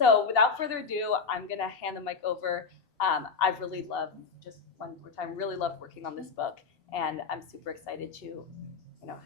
So without further ado, I'm gonna hand the mic over. I really love, just one more time, really love working on this book, and I'm super excited to,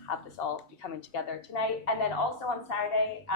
have this all be coming together tonight. And then also on Saturday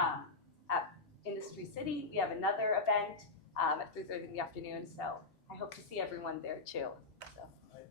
at Industry City, we have another event at 3:30 in the afternoon. So I hope to see everyone there too. So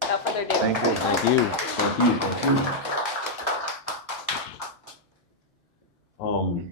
without further ado. Thank you. Thank you. Thank you. Thank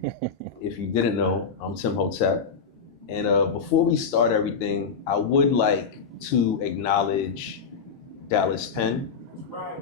you. If you didn't know, I'm Timmhotep. And before we start everything, I would like to acknowledge Dallas Penn,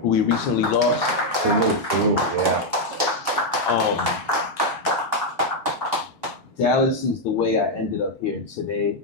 who we recently lost. For real, yeah. Dallas is the way I ended up here today.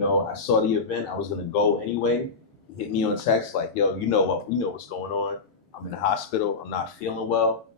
I saw the event. I was gonna go anyway. He hit me on text like, "Yo, you know what's going on. I'm in the hospital. I'm not feeling well."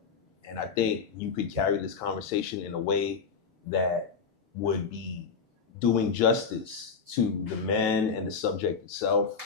And I think you could carry this conversation in a way that would be doing justice to the man and the subject itself.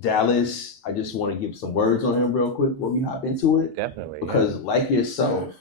Dallas, I just want to give some words on him real quick before we hop into it. Definitely. Because like yourself,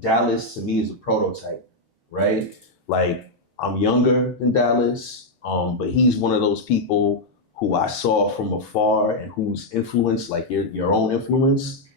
Dallas to me is a prototype, right? Like, I'm younger than Dallas, but he's one of those people who I saw from afar and whose influence, like your own influence,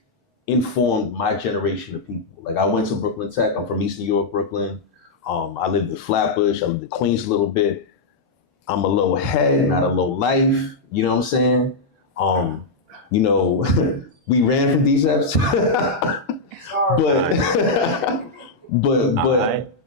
informed my generation of people. Like, I went to Brooklyn Tech. I'm from East New York, Brooklyn. I lived in Flatbush. I lived in Queens a little bit. I'm a low head, not a low life. You know what I'm saying? We ran from these apps. but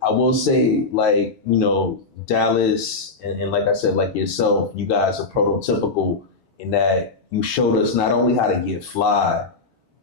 I will say, like, Dallas and like I said, like yourself, you guys are prototypical in that you showed us not only how to get fly,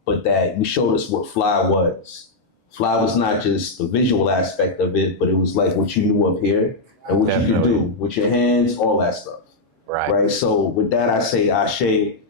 but that you showed us what fly was. Fly was not just the visual aspect of it, but it was like what you knew up here and what you could do with your hands, all that stuff. Right. So with that, I say Ashe,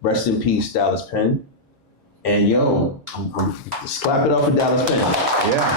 rest in peace, Dallas Penn. And just clap it up for Dallas Penn. Yeah.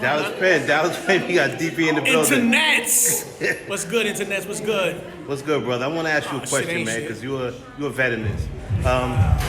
Dallas Penn, we got DP in the building. Internets! What's good, Internets? What's good? What's good, brother? I want to ask you a question, man, because you're a vet in this.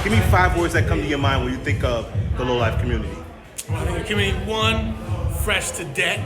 Give me 5 words that come to your mind when you think of the low-life community. I think the community, 1, fresh to death.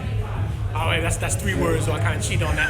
All right, that's 3 words, so I kind of cheated on that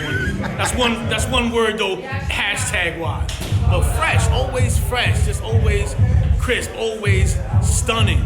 one. That's one word though, #wise. But fresh, just always crisp, always stunning.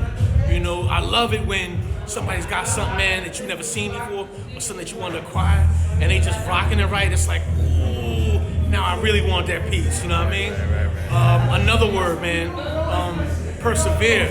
I love it when somebody's got something, man, that you've never seen before, or something that you want to acquire, and they just rocking it right. It's like, ooh, now I really want that piece. You know what I mean? Another word, man, persevere.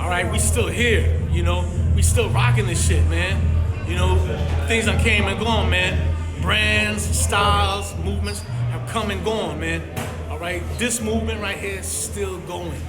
All right, we still here. We still rocking this shit, man. Things that came and gone, man. Brands, styles, movements have come and gone, man. All right, this movement right here is still going.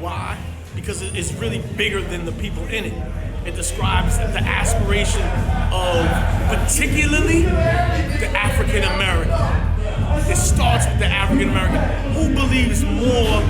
Why? Because it's really bigger than the people in it. It describes the aspiration of particularly the African American. It starts with the African American. Who believes more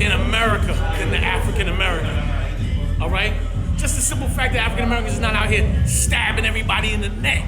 in America than the African American? All right? Just the simple fact that African Americans is not out here stabbing everybody in the neck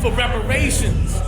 for reparations.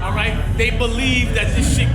All right? They believe that this shit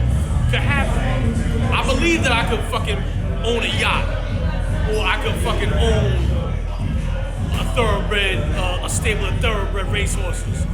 could happen. I believe that I could fucking own a yacht, or I could fucking own a stable of thoroughbred racehorses.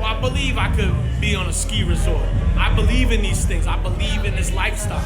Or I believe I could be on a ski resort. I believe in these things. I believe in this lifestyle.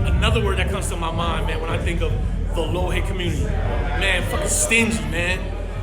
Another word that comes to my mind, man, when I think of the low-hit community, man, fucking stingy, man.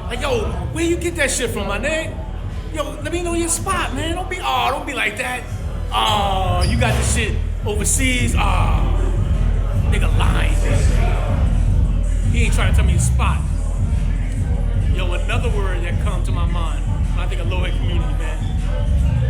Like, yo, where you get that shit from, my nigga? Yo, let me know your spot, man. Don't be like that. Oh, you got this shit overseas. Oh, nigga lying. He ain't trying to tell me his spot. Yo, another word that comes to my mind when I think of low-hit community, man.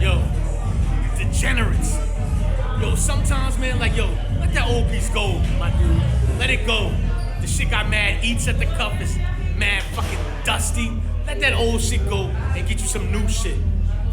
Yo, degenerates. Yo, sometimes, man, like, yo, let that old piece go, my dude. Let it go. The shit got mad, eats at the cup, is mad fucking dusty. Let that old shit go and get you some new shit.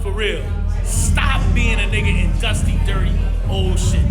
For real. Stop being a nigga in dusty, dirty, old shit.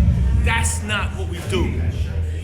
That's not what we do.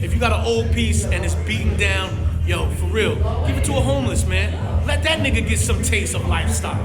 If you got an old piece and it's beaten down, yo, for real, give it to a homeless, man. Let that nigga get some taste of lifestyle.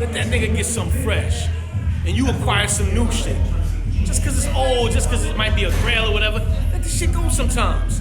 Let that nigga get some fresh. And you acquire some new shit. Just cause it's old, just cause it might be a grail or whatever, let the shit go sometimes.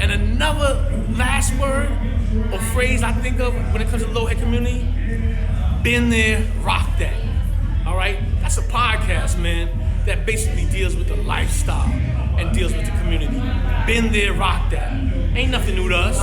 And another last word, or phrase I think of when it comes to the low head community, been there, rock that. All right? That's a podcast, man, that basically deals with the lifestyle and deals with the community. Been there, rock that. Ain't nothing new to us.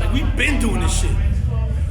Like, we've been doing this shit.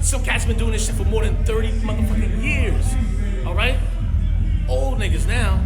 Some cats been doing this shit for more than 30 motherfucking years. All right? Old niggas now.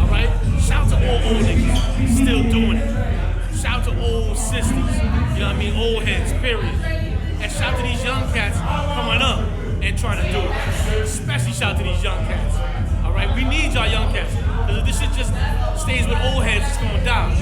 All right? Shout to all old niggas still doing it. Shout to old sisters. You know what I mean? Old heads, period. And shout to these young cats coming up and trying to do it. Especially shout to these young cats. All right? We need y'all young cats. Because if this shit just stays with old heads, it's gonna die.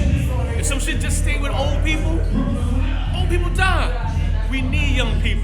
If some shit just stay with old people die. We need young people.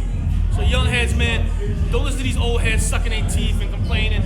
So young heads, man, don't listen to these old heads sucking their teeth and complaining.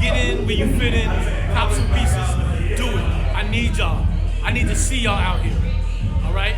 Get in where you fit in, cop some pieces, do it. I need y'all. I need to see y'all out here, all right?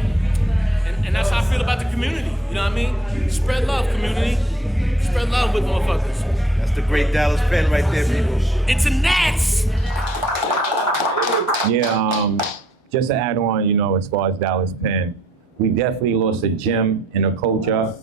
And that's how I feel about the community, you know what I mean? Spread love, community. Spread love with motherfuckers. That's the great Dallas Penn right there, people. It's a Nats! Yeah, just to add on, you know, as far as Dallas Penn, we definitely lost a gem in the culture.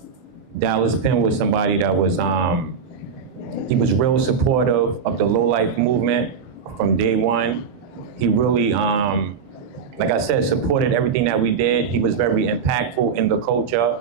Dallas Penn was somebody that was, he was real supportive of the low-life movement from day one. He really, like I said, supported everything that we did. He was very impactful in the culture.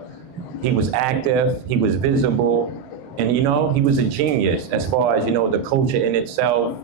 He was active, he was visible, and you know, he was a genius as far as, you know, the culture in itself,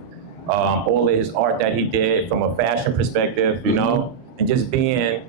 all of his art that he did from a fashion perspective, you know, and just being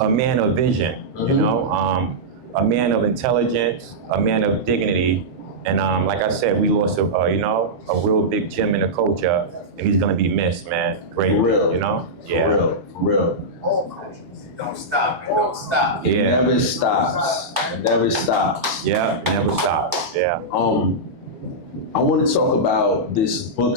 a man of vision, you know, a man of intelligence, a man of dignity, and like I said, we lost a you know, a real big gem in the culture, and he's gonna be missed, man. Great, For real. you know? For real. All cultures. Don't stop. It don't stop. It Yeah. never stops. It never stops. Yeah, never stop. Yeah. I want to talk about this book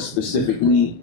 specifically,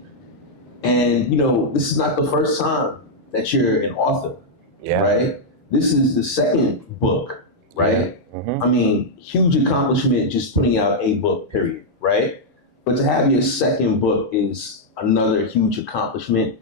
and you know, this is not the first time that you're an author, Yeah. right? This is the second book, right? Mm-hmm. I mean, huge accomplishment just putting out a book, period, right? But to have your second book is another huge accomplishment.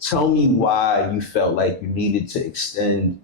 Tell me why you felt like you needed to extend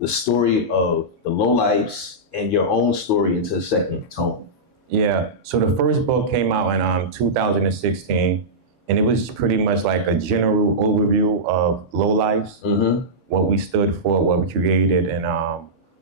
the story of the lowlifes and your own story into a second tome. Yeah, so the first book came out in 2016, and it was pretty much like a general overview of lowlifes, what we stood for, what we created, and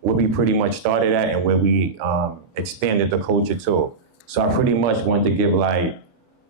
where we pretty much started at and where we expanded the culture to. So I pretty much wanted to give like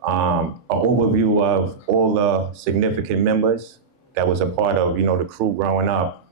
an overview of all the significant members that was a part of, you know, the crew growing up,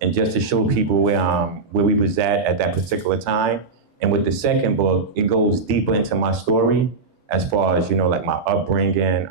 and just to show people where we was at that particular time. And with the second book, it goes deeper into my story as far as, you know, like my upbringing,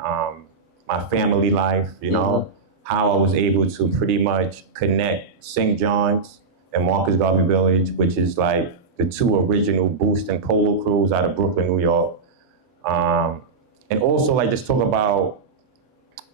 my family life, you know, how I was able to pretty much connect St. John's and Marcus Garvey Village, which is like the two original Boost and Polo crews out of Brooklyn, New York. And also like just talk about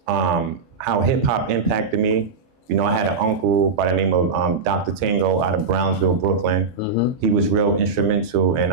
how hip hop impacted me. You know, I had an uncle by the name of Dr. Tango out of Brownsville, Brooklyn. He was real instrumental in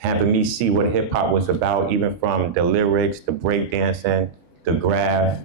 having me see what hip hop was about, even from the lyrics, the breakdancing, the graph,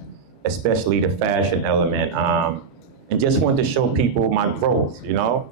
especially the fashion element. And just wanted to show people my growth, you know?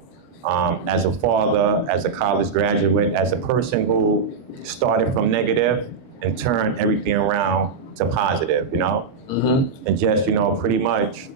As a father, as a college graduate, as a person who started from negative and turned everything around to positive, you know? And just, you know, pretty much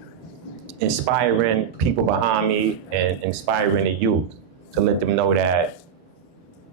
inspiring people behind me and inspiring the youth to let them know that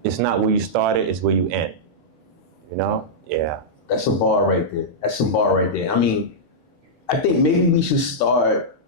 it's not where you started, it's where you end, you know? Yeah. That's a bar right there. That's a bar right there. I mean, I think maybe we should start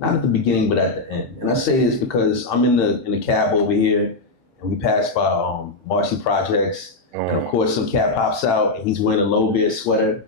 not at the beginning, but at the end. And I say this because I'm in the cab over here, and we pass by Marcy Projects, and of course some cat pops out, and he's wearing a low beard sweater,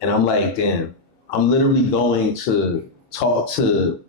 and I'm like, damn, I'm literally going to talk to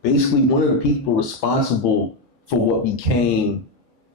basically one of the people responsible for what became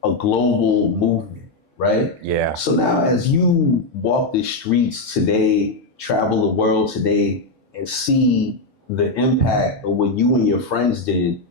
a global movement, right? Yeah. So now as you walk the streets today, travel the world today, and see the impact of what you and your friends did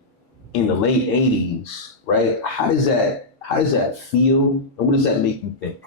in the late 80s, right? How does that feel, and what does that make you think?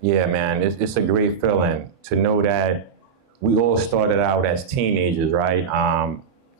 Yeah, man, it's a great feeling to know that we all started out as teenagers, right?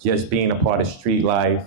Just being a part of street life,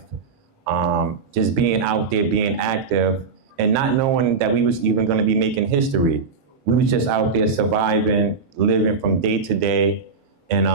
just being out there, being active, and not knowing that we was even going to be making history. We was just out there surviving, living from day to day, and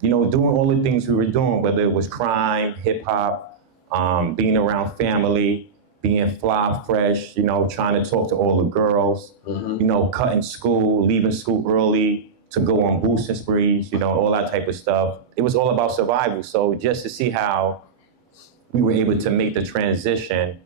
doing all the things we were doing, whether it was crime, hip hop, being around family, being fly, fresh, trying to talk to all the girls, cutting school, leaving school early to go on boosting sprees, all that type of stuff. It was all about survival. So just to see how we were able to make the transition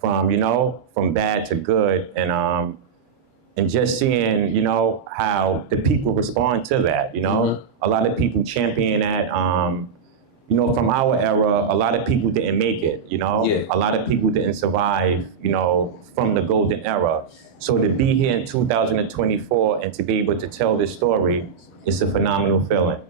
from bad to good, and just seeing, how the people respond to that, A lot of people champion that, from our era, a lot of people didn't make it, Yeah. A lot of people didn't survive, from the golden era. So to be here in 2024 and to be able to tell this story, it's a phenomenal feeling,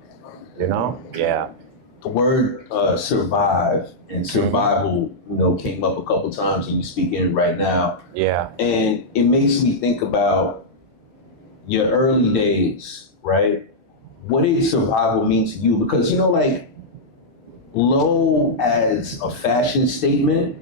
Yeah. The word survive and survival, came up a couple times and you speaking right now. Yeah. And it makes me think about your early days, right? What did survival mean to you? Because, low as a fashion statement,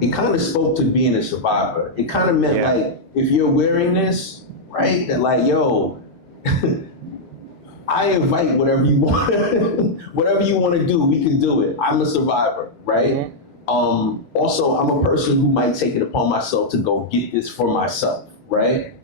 it kind of spoke to being a survivor. It kind of meant like, if you're wearing this, right, that like, yo, I invite whatever you want, whatever you want to do, we can do it. I'm a survivor, right? Also, I'm a person who might take it upon myself to go get this for myself, right?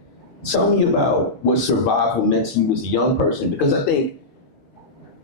Tell me about what survival meant to you as a young person, because I think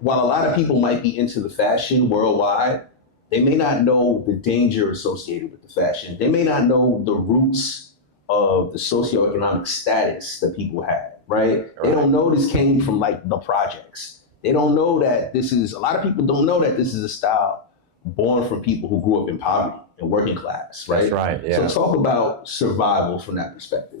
while a lot of people might be into the fashion worldwide, they may not know the danger associated with the fashion. They may not know the roots of the socioeconomic status that people had, right? They don't know this came from like the projects. They don't know that a lot of people don't know that this is a style born from people who grew up in poverty and working class, right? That's right, yeah. So talk about survival from that perspective.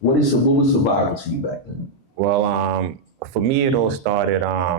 What was survival to you back then? Well, for me, it all started, I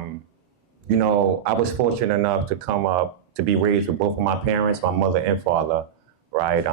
was fortunate enough to come up to be raised with both of my parents, my mother and father, right?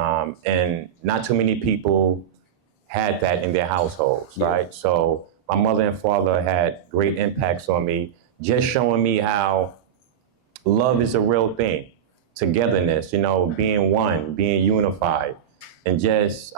And not too many people had that in their households, right? So my mother and father had great impacts on me, just showing me how love is a real thing, togetherness, being one, being unified, and just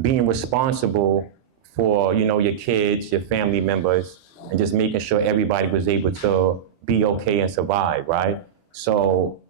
being responsible for, your kids, your family members, and just making sure everybody was able to be okay and survive, right? So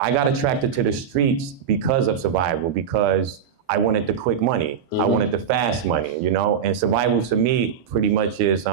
I got attracted to the streets because of survival, because I wanted the quick money. I wanted the fast money, and survival to me pretty much is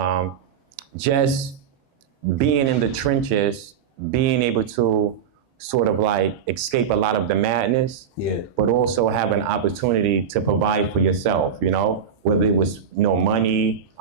just being in the trenches, being able to sort of like escape a lot of the madness, but also have an opportunity to provide for yourself, whether it was, money,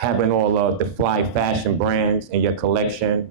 having all of the fly fashion brands in your collection,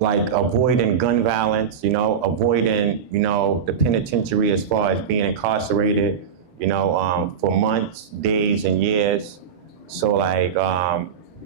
like avoiding gun violence, avoiding, the penitentiary as far as being incarcerated, for months, days, and years. So like,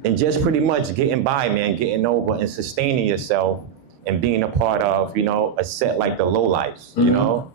and just pretty much getting by, man, getting over and sustaining yourself and being a part of, a set like the Low Life, and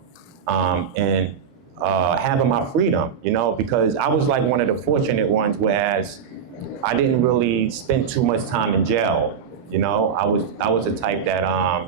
having my freedom, because I was like one of the fortunate ones, whereas I didn't really spend too much time in jail. I was the type that, I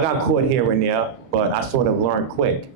got caught here and there, but I sort of learned quick.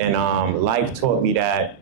And life taught me that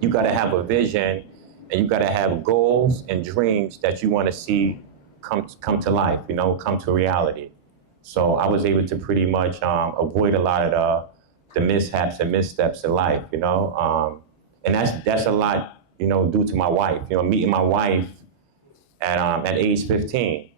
you gotta have a vision and you gotta have goals and dreams that you wanna see come to life, come to reality. So I was able to pretty much avoid a lot of the mishaps and missteps in life, and that's a lot, due to my wife. Meeting my wife at age 15,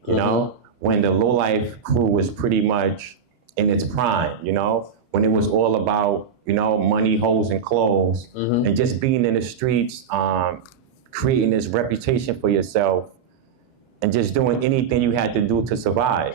when the Low Life crew was pretty much in its prime, when it was all about, money, hoes, and clothes, and just being in the streets, creating this reputation for yourself, and just doing anything you had to do to survive,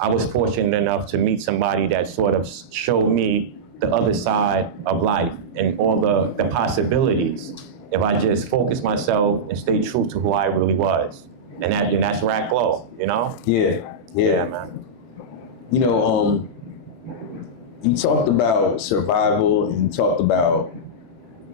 I was fortunate enough to meet somebody that sort of showed me the other side of life and all the possibilities if I just focus myself and stay true to who I really was. And that's Rack-Lo, Yeah, man. You talked about survival and you talked about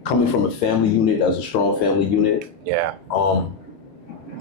coming from a family unit as a strong family unit. Yeah.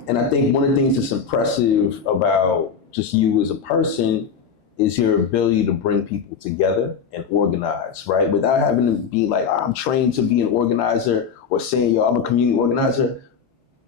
And I think one of the things that's impressive about just you as a person is your ability to bring people together and organize, right? Without having to be like, I'm trained to be an organizer or saying, yo, I'm a community organizer.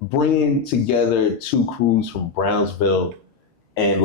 Bringing together two crews from Brownsville and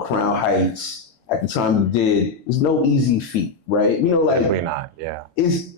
Crown Heights at the time you did is no easy feat, right? Definitely not, yeah. It's,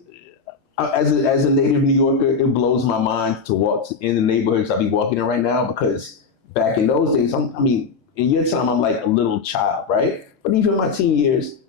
as a native New Yorker, it blows my mind to walk in the neighborhoods I be walking in right now, because back in those days, in your time, I'm like a little child, right? But even in my teen years,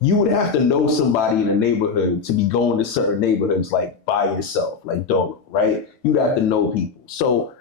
you would have to know somebody in a neighborhood to be going to certain neighborhoods like by yourself, like Dover, right? You'd have to know people. So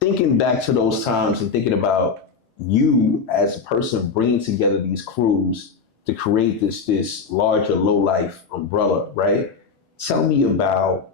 thinking back to those times and thinking about you as a person bringing together these crews to create this larger low-life umbrella, right? Tell me about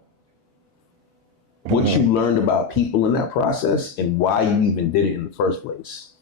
what you learned about people in that process and why you even did it in the first place.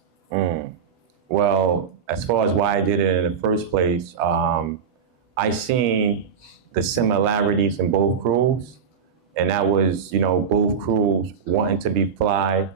Well, as far as why I did it in the first place, I seen the similarities in both crews, and that was, both crews wanting to be fly,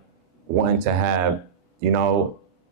wanting to have,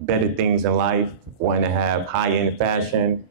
better things in life, wanting to have high-end fashion,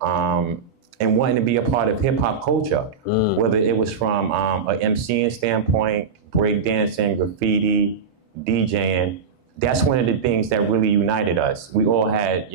and wanting to be a part of hip-hop culture, whether it was from an MCing standpoint, breakdancing, graffiti, DJing. That's one of the things that really united us. We all had,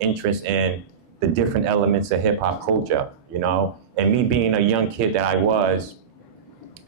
interest in the different elements of hip-hop culture, And me being a young kid that I was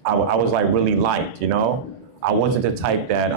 like really liked, I wasn't the type that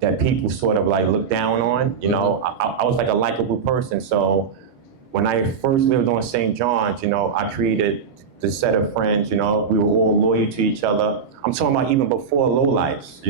that people sort of like look down on, I was like a likable person. So when I first lived on St. John's, I created this set of friends, we were all loyal to each other. I'm talking about even before lowlifes,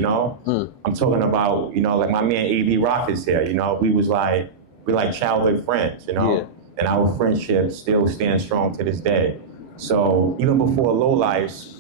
I'm talking about, like my man A.B. Rock is here, we're like childhood friends, and our friendship still stands strong to this day. So even before lowlifes,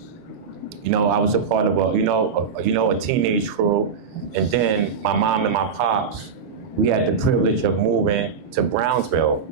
I was a part of a teenage crew, and then my mom and my pops, we had the privilege of moving to Brownsville,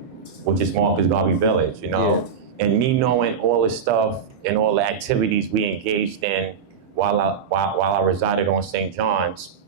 which is Marcus Garvey Village, and me knowing all the stuff and all the activities we engaged in while I resided on St. John's,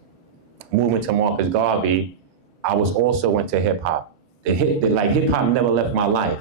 moving to Marcus Garvey, I was also into hip hop. Hip hop never left my life,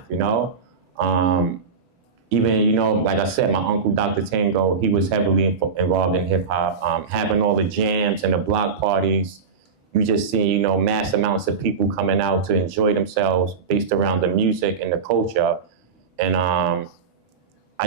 Even, like I said, my uncle, Dr. Tango, he was heavily involved in hip hop, having all the jams and the block parties. You just see, mass amounts of people coming out to enjoy themselves based around the music and the culture. And I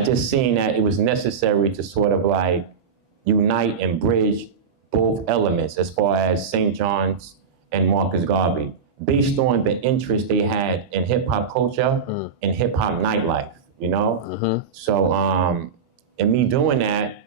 just seen that it was necessary to sort of like unite and bridge both elements as far as St. John's and Marcus Garvey, based on the interest they had in hip hop culture and hip hop nightlife, So, in me doing that,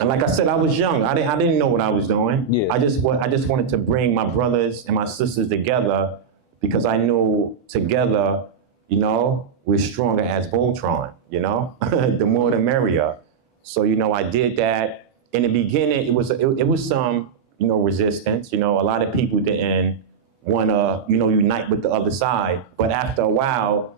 and like I said, I was young. I didn't know what I was doing. Yeah. I just wanted to bring my brothers and my sisters together, because I knew together, we're stronger as Voltron, the more the merrier. So, I did that. In the beginning, it was some, resistance. A lot of people didn't want to, unite with the other side. But after a while,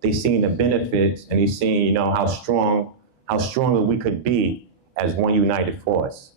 they seen the benefits, and they seen, how stronger we could be as one united force.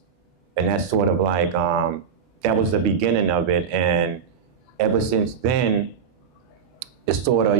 And that's sort of like, that was the beginning of it. And ever since then, it sort of,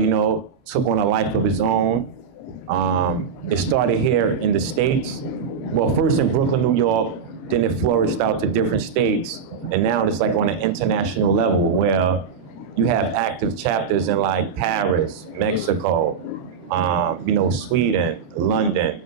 took on a life of its own. It started here in the States. Well, first in Brooklyn, New York, then it flourished out to different states. And now it's like on an international level where you have active chapters in like Paris, Mexico, Sweden, London,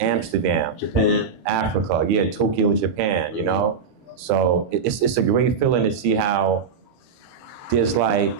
Amsterdam, Japan, Africa, Tokyo, Japan, So it's a great feeling to see how there's like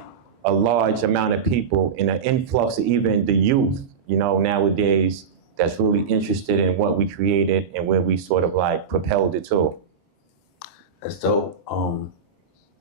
a large amount of people and an influx of even the youth, nowadays, that's really interested in what we created and where we sort of like propelled it to. That's dope.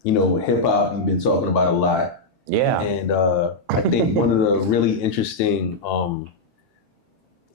Hip hop, you've been talking about a lot. Yeah. And I think one of the really interesting, kind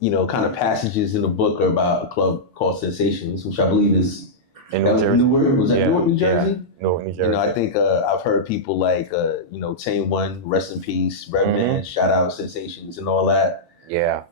of passages in the book are about a club called Sensations, which I believe is in New Jersey. Newark? Was that Newark, New Jersey? Yeah. Newark, New Jersey. I think I've heard people like, Tame One, rest in peace, Redman, shout out Sensations and all that. Yeah.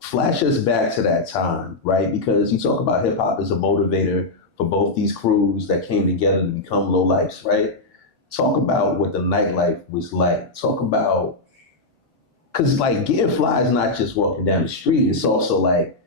flash us back to that time, right? Because you talk about hip hop as a motivator for both these crews that came together to become lowlifes, right? Talk about what the nightlife was like. Talk about, because like getting fly is not just walking down the street. It's also like,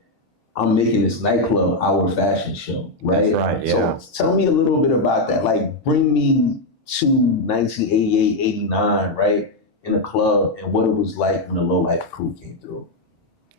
I'm making this nightclub our fashion show, right? That's right, yeah. So tell me a little bit about that. Like, bring me to 1988, 89, right? In a club and what it was like when the lowlife crew came through.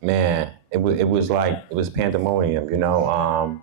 Man, it was pandemonium, you know.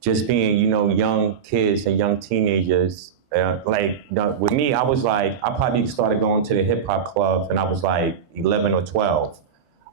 Just being, you know, young kids and young teenagers. With me, I probably started going to the hip hop clubs when I was like 11 or 12.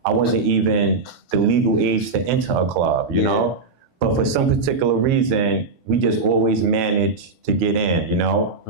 I wasn't even the legal age to enter a club, you know? But for some particular reason, we just always managed to get in, you know?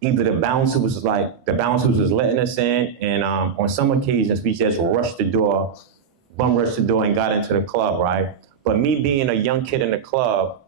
Either the bouncers was letting us in, and on some occasions, we just bum rushed the door and got into the club, right? But me being a young kid in the club,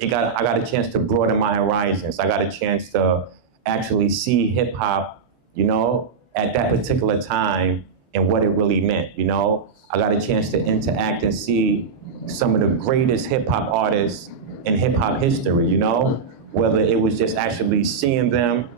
I got a chance to broaden my horizons. I got a chance to actually see hip hop, you know, at that particular time and what it really meant, you know? I got a chance to interact and see some of the greatest hip hop artists in hip hop history, you know? Whether it was just actually seeing them,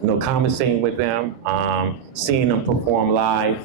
you know, conversating with them, seeing them perform live,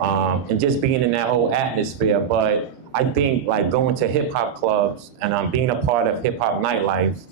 and just being in that whole atmosphere. But I think like going to hip hop clubs and being a part of hip hop nightlife,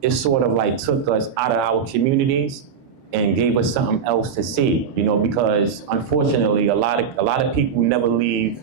it sort of like took us out of our communities and gave us something else to see, you know, because unfortunately a lot of people never leave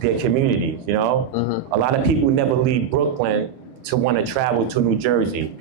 their communities, you know? A lot of people never leave Brooklyn to want to travel to New Jersey,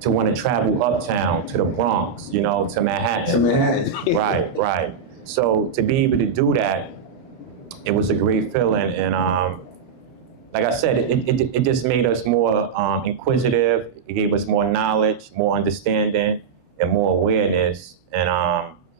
to want to travel uptown, to the Bronx, you know, to Manhattan. Right. So to be able to do that, it was a great feeling. And like I said, it just made us more inquisitive. It gave us more knowledge, more understanding, and more awareness. And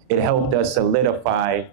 it helped us solidify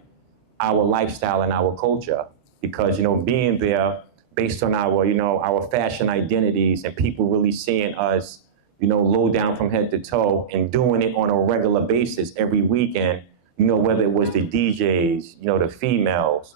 our lifestyle and our culture. Because, you know, being there based on our, you know, our fashion identities and people really seeing us, you know, low down from head to toe and doing it on a regular basis every weekend, you know, whether it was the DJs, you know, the females,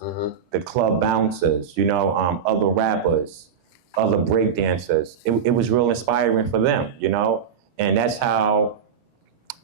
the club bouncers, you know, other rappers, other breakdancers. It was real inspiring for them, you know? And that's how,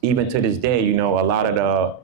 even to this day, you know, a lot of the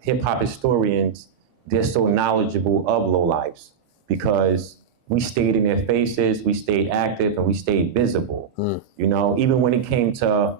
hip hop historians, they're so knowledgeable of lowlifes because we stayed in their faces, we stayed active, and we stayed visible. You know, even when it came to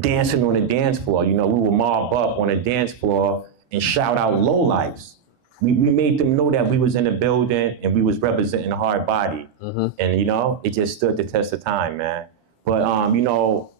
dancing on the dance floor, you know, we would mob up on the dance floor and shout out lowlifes. We made them know that we was in the building and we was representing Hard Body. And, you know, it just stood the test of time, man. But, you know,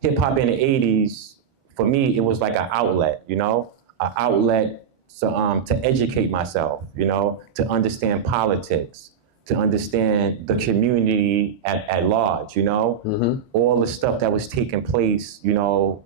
hip hop in the 80s, for me, it was like an outlet, you know, an outlet to educate myself, you know, to understand politics, to understand the community at large, you know, all the stuff that was taking place, you know,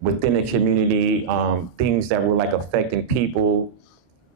within the community, things that were like affecting people,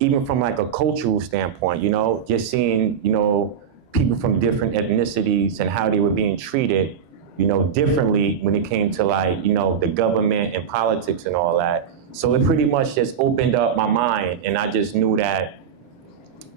even from like a cultural standpoint, you know, just seeing, you know, people from different ethnicities and how they were being treated, you know, differently when it came to like, you know, the government and politics and all that. So it pretty much just opened up my mind, and I just knew that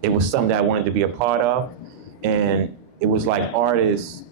it was something that I wanted to be a part of. And it was like artists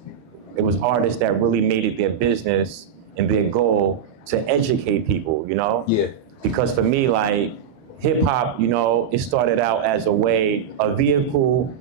that really made it their business and their goal to educate people, you know? Yeah. Because for me, like, hip hop, you know, it started out as a vehicle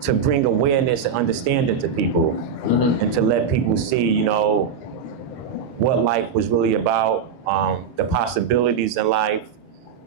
to bring awareness and understanding to people, and to let people see, you know, what life was really about, the possibilities in life.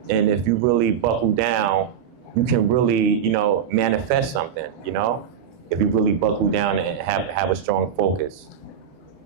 And if you really buckle down, you can really, you know, manifest something, you know, if you really buckle down and have a strong focus.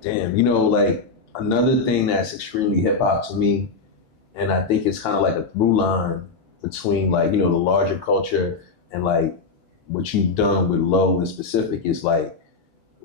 Damn, you know, like another thing that's extremely hip hop to me, and I think it's kind of like a through line between like, you know, the larger culture and like what you've done with Low in specific is like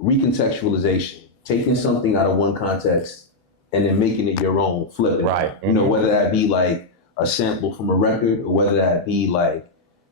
recontextualization, taking something out of one context and then making it your own, flipping. Right. You know, whether that be like a sample from a record or whether that be like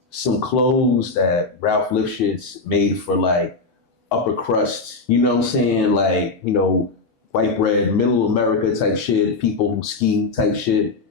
some clothes that Ralph Lifshitz made for like upper crust, you know what I'm saying? Like, you know, white bread, middle America type shit, people who ski type shit.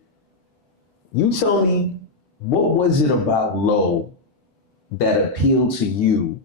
You tell me what was it about Low that appealed to you?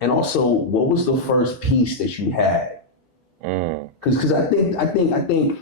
And also, what was the first piece that you had? Because I think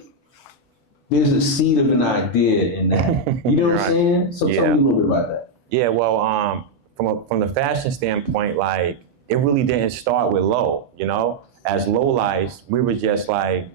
there's a seed of an idea in that. You know what I'm saying? So tell me a little bit about that. Yeah, well, from the fashion standpoint, like, it really didn't start with Low, you know? As Low Lives, we were just like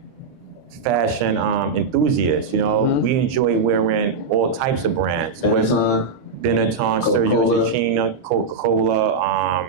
fashion enthusiasts, you know? We enjoy wearing all types of brands. Benetton, Sergio Tacchino, Coca-Cola,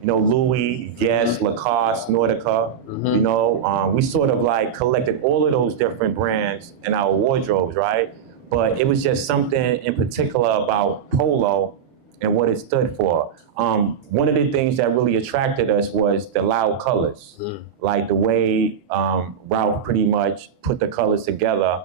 you know, Louis, Guess, Lacoste, Nautica. You know, we sort of like collected all of those different brands in our wardrobes, right? But it was just something in particular about Polo and what it stood for. One of the things that really attracted us was the loud colors, like the way Ralph pretty much put the colors together,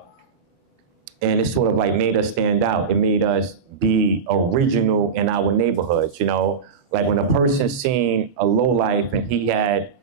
and it sort of like made us stand out. It made us be original in our neighborhoods, you know? Like when a person seen a Low Life and he had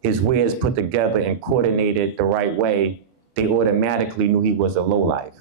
his wares put together and coordinated the right way, they automatically knew he was a Low Life,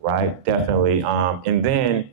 right? Definitely. And then,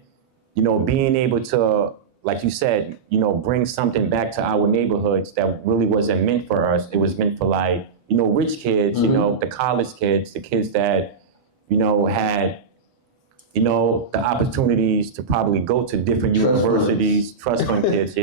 you know, being able to, like you said, you know, bring something back to our neighborhoods that really wasn't meant for us. It was meant for, like, you know, rich kids, you know, the college kids, the kids that, you know, had, you know, the opportunities to probably go to different universities, trust fund kids,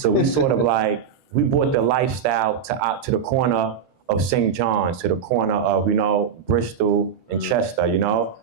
So we sort of like, we brought the lifestyle to the corner of St. John's, to the corner of, you know, Bristol and Chester, you know?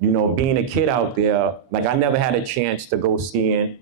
You know, being a kid out there, like, I never had a chance to go skiing.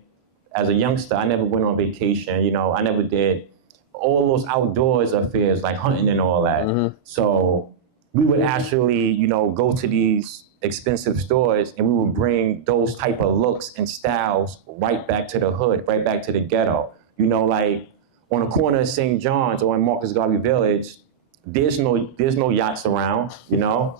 As a youngster, I never went on vacation, you know, I never did all those outdoors affairs, like hunting and all that. So we would actually, you know, go to these expensive stores and we would bring those type of looks and styles right back to the hood, right back to the ghetto. You know, like on the corner of St. John's or in Marcus Garvey Village, there's no yachts around, you know?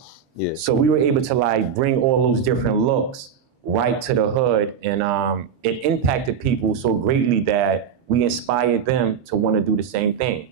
So we were able to like bring all those different looks right to the hood, and it impacted people so greatly that we inspired them to want to do the same thing,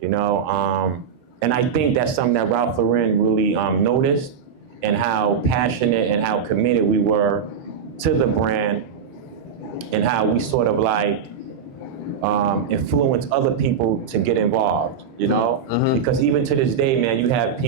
you know? And I think that's something that Ralph Lauren really noticed, and how passionate and how committed we were to the brand, and how we sort of like influence other people to get involved, you know? Because even to this day, man, you have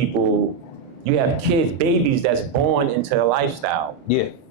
kids, babies that's born into the lifestyle.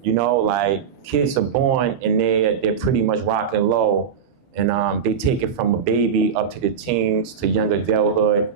You know, like kids are born and they're pretty much rocking Low, and they take it from a baby up to the teens to young adulthood,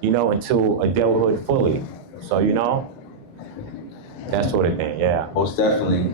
you know, until adulthood fully. So, you know, that sort of thing, Most definitely.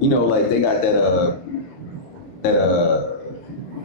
You know, like they got that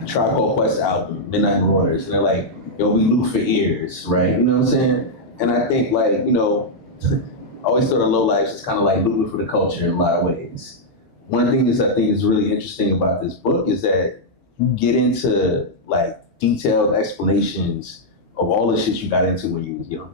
Tribe Called Quest album, Midnight Marauders, and they're like, yo, we loot for ears, right? You know what I'm saying? And I think, like, you know, I always thought of Low Lives as kind of like looting for the culture in a lot of ways. One thing I think is really interesting about this book is that you get into like detailed explanations of all the shit you got into when you was young.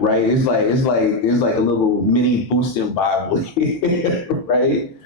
Right? It's like a little mini boosting Bible here, right?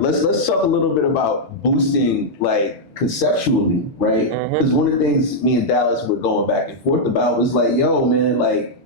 Let's talk a little bit about boosting, like conceptually, right? Because one of the things me and Dallas were going back and forth about was like, yo, man, like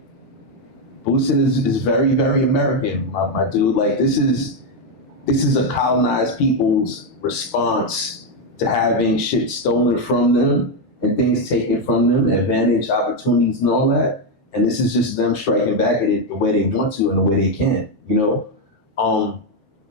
boosting is very, very American, my dude. Like this is a colonized people's response to having shit stolen from them and things taken from them, advantage, opportunities, and all that. And this is just them striking back at it the way they want to and the way they can, you know?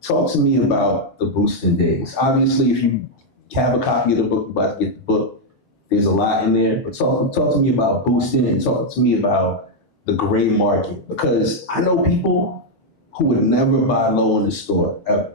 Talk to me about the boosting days. Obviously, if you have a copy of the book, you're about to get the book, there's a lot in there. But talk to me about boosting, and talk to me about the gray market. Because I know people who would never buy Low in the store, ever.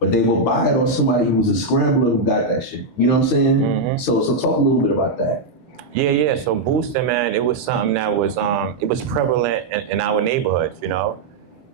But they will buy it on somebody who was a scrambler who got that shit. You know what I'm saying? So talk a little bit about that. Yeah. So boosting, man, it was something that was it was prevalent in our neighborhoods, you know?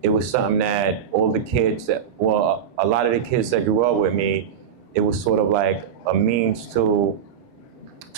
It was something that all the kids a lot of the kids that grew up with me, it was sort of like a means to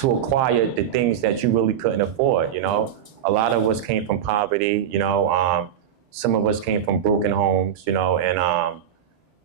acquire the things that you really couldn't afford, you know? A lot of us came from poverty, you know? Some of us came from broken homes, you know? And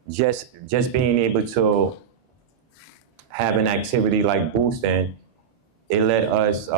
just being able to have an activity like boosting, it let us,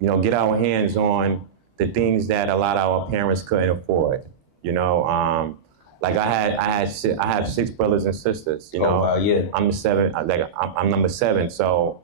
you know, get our hands on the things that a lot of our parents couldn't afford, You know, like I have 6 brothers and sisters. You know, wow, yeah. I'm the 7. Like I'm number 7. So,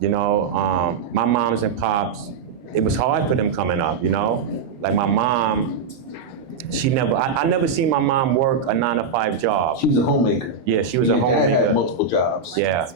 you know, my moms and pops, it was hard for them coming up. You know, like my mom. I never seen my mom work a 9-to-5 job. She was a homemaker. Yeah, she was a Your dad homemaker. had multiple jobs. Yeah.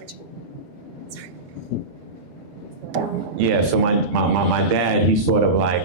Yeah, so my dad, he sort of like,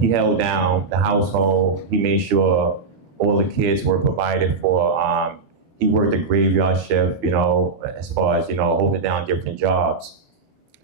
he held down the household. He made sure all the kids were provided for. He worked a graveyard shift, you know, as far as, you know, holding down different jobs.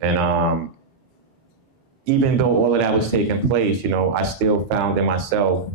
And even though all of that was taking place, you know, I still found in myself,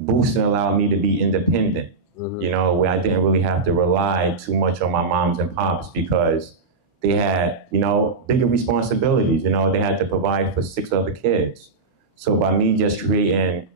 boosting allowed me to be independent, you know, where I didn't really have to rely too much on my moms and pops because they had, you know, bigger responsibilities. You know, they had to provide for 6 other kids. So by me just creating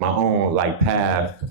my own like path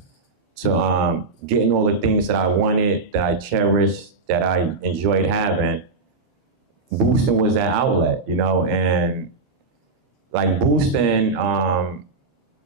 to getting all the things that I wanted, that I cherished, that I enjoyed having, boosting was that outlet, you know, and like boosting,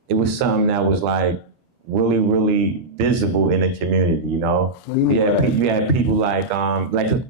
it was something that was like really, really visible in the community, you know? You had people like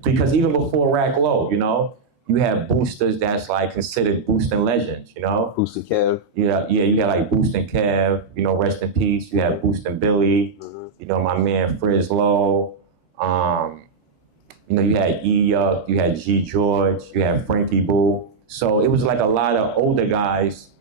because even before Rack-Lo, you know, you have boosters that's like considered boosting legends, you know? Boosting Kev. Yeah, you had like boosting Kev, you know, rest in peace. You had boosting Billy, you know, my man Frizz Low. You know, you had E-Yuck, you had G George, you had Frankie Boo. So it was like a lot of older guys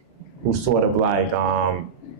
who sort of like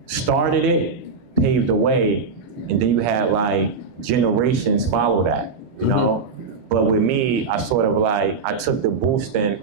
started it, paved the way, and then you had like generations follow that, you know? But with me, I sort of like, I took the boosting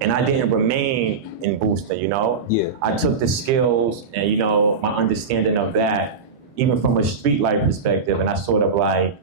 and I didn't remain in boosting, you know? Yeah. I took the skills and, you know, my understanding of that, even from a street life perspective, and I sort of like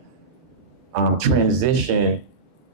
transitioned,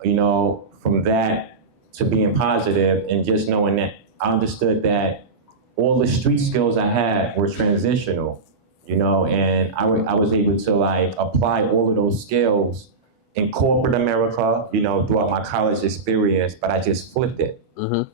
you know, from that to being positive and just knowing that I understood that all the street skills I had were transitional, you know, and I was able to like apply all of those skills in corporate America, you know, throughout my college experience, but I just flipped it,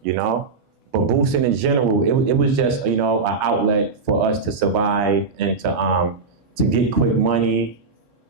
you know? But boosting in general, it was just, you know, an outlet for us to survive and to get quick money,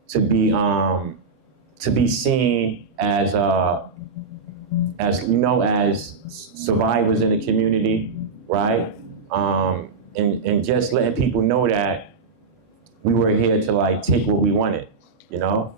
to be seen as you know, as survivors in the community, right? And just letting people know that we were here to like take what we wanted, you know?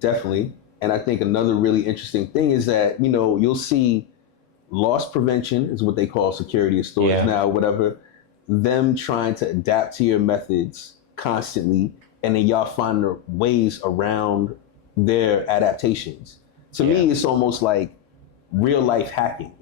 Definitely. And I think another really interesting thing is that, you know, you'll see loss prevention is what they call security of stores now, whatever, them trying to adapt to your methods constantly, and then y'all find ways around their adaptations. To me, it's almost like real life hacking,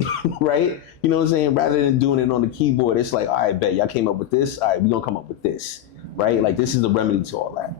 right? You know what I'm saying? Rather than doing it on the keyboard, it's like, all right, bet y'all came up with this. All right, we're gonna come up with this, right? Like this is the remedy to all that.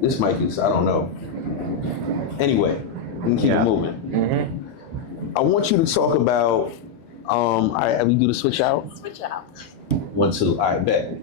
This mic is, I don't know. Anyway, we can keep it moving. I want you to talk about, all right, we do the switch out? Switch out. 1, 2, all right, bet.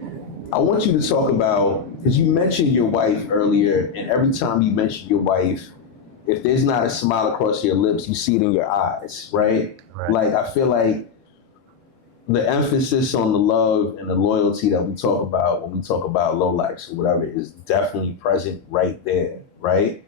I want you to talk about, because you mentioned your wife earlier, and every time you mention your wife, if there's not a smile across your lips, you see it in your eyes, right? Like, I feel like the emphasis on the love and the loyalty that we talk about when we talk about low lives or whatever is definitely present right there, right?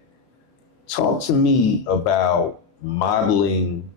Talk to me about modeling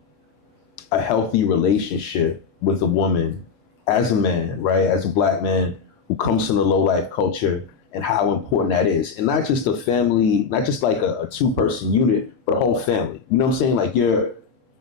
a healthy relationship with a woman as a man, right? As a Black man who comes from the low life culture, and how important that is. And not just a family, not just like a 2-person unit, but a whole family. You know what I'm saying? Like you're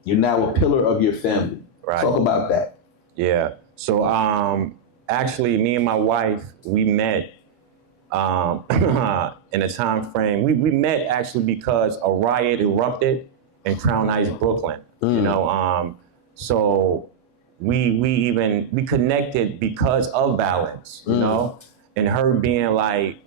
now a pillar of your family. Right. Talk about that. Yeah. So actually, me and my wife, we met in a time frame. We met actually because a riot erupted in Crown Heights, Brooklyn. You know, so we connected because of balance. You know, and her being like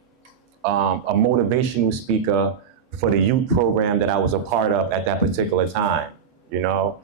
a motivational speaker for the youth program that I was a part of at that particular time. You know,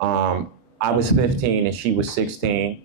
I was 15 and she was 16.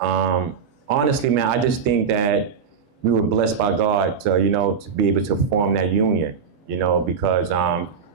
Honestly, man, I just think that we were blessed by God to, you know, to be able to form that union, you know, because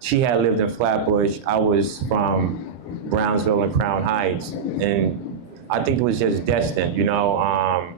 she had lived in Flatbush. I was from Brownsville and Crown Heights. And I think it was just destined, you know.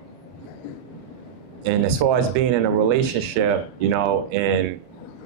And as far as being in a relationship, you know, and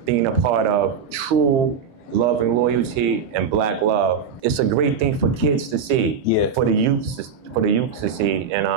being a part of true love and loyalty and Black love, it's a great thing for kids to see. Yeah. For the youth to see, and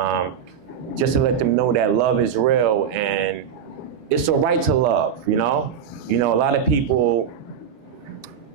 just to let them know that love is real and it's all right to love. You know, a lot of people,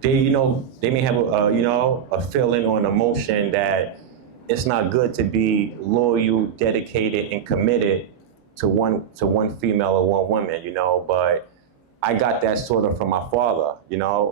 they may have a feeling or an emotion that it's not good to be loyal, dedicated, and committed to one female or one woman, but I got that sort of from my father,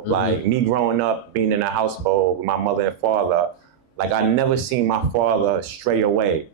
like me growing up, being in a household with my mother and father, like I never seen my father stray away.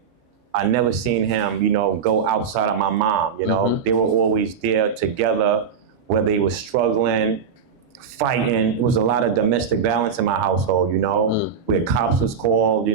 I never seen him, go outside of my mom, They were always there together, whether they were struggling, fighting. It was a lot of domestic violence in my household, where cops was called,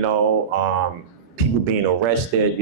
people being arrested,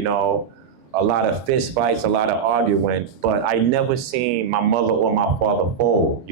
a lot of fist fights, a lot of arguing, but I never seen my mother or my father fold,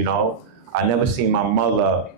I never seen my mother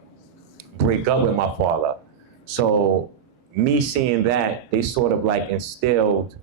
break up with my father. So me seeing that, they sort of like instilled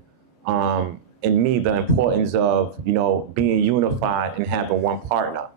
in me the importance of, being unified and having one partner,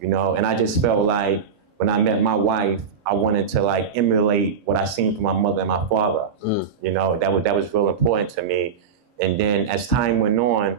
and I just felt like when I met my wife, I wanted to like emulate what I seen from my mother and my father, that was real important to me. And then as time went on,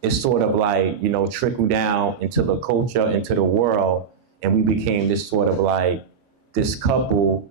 it sort of like, trickled down into the culture, into the world, and we became this sort of like, this couple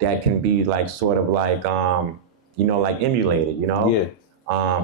that can be like, sort of like, like emulated, Yeah.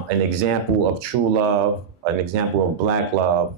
An example of true love, an example of Black love,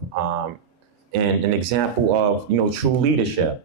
and an example of, true leadership,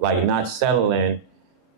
like not settling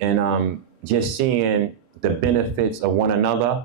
and just seeing the benefits of one another.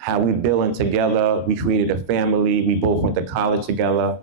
How we building together, we created a family, we both went to college together,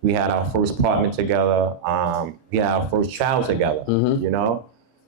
we had our first apartment together, we had our first child together,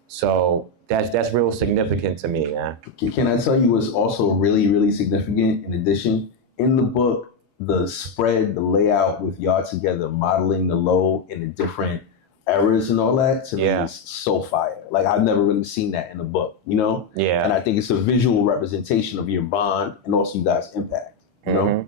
So that's real significant to me, man. Can I tell you what's also really, really significant in addition? In the book, the spread, the layout with y'all together, modeling the low in the different eras and all that, to me is so fire. Like I've never really seen that in the book, Yeah. And I think it's a visual representation of your bond and also you guys' impact, you know?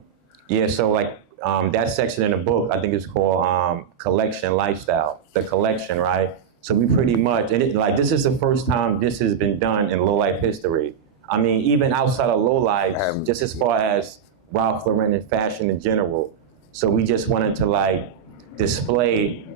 Yeah, so like that section in the book, I think it's called Collection Lifestyle, the collection, right? So we pretty much, and this is the first time this has been done in low life history. I mean, even outside of low life, just as far as Ralph Lauren and fashion in general. So we just wanted to like display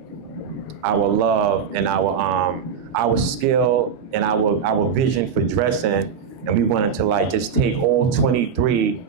our love and our skill and our vision for dressing, and we wanted to like just take all 23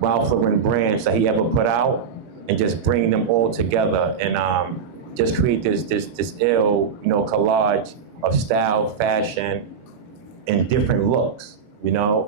Ralph Lauren brands that he ever put out and just bring them all together and just create this ill, collage of style, fashion, and different looks,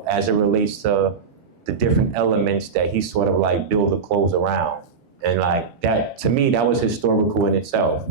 as it relates to the different elements that he sort of like build the clothes around. And like that, to me, that was historical in itself,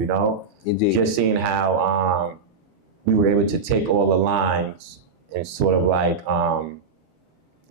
Indeed. Just seeing how we were able to take all the lines and sort of like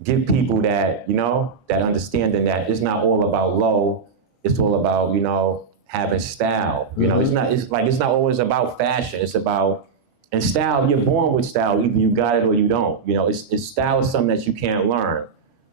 give people that, that understanding that it's not all about low, it's all about, having style. It's not always about fashion, it's about, and style, you're born with style, either you got it or you don't. It's style is something that you can't learn.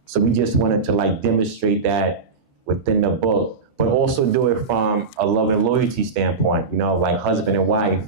So we just wanted to like demonstrate that within the book, but also do it from a love and loyalty standpoint, like husband and wife,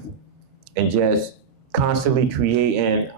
and just constantly creating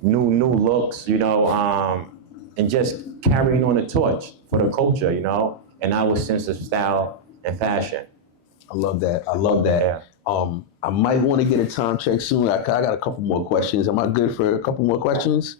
new looks, and just carrying on the torch for the culture, and our sense of style and fashion. I love that. Yeah. I might want to get a time check soon. I got a couple more questions. Am I good for a couple more questions?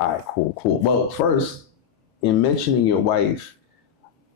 All right, cool. Well, first, in mentioning your wife,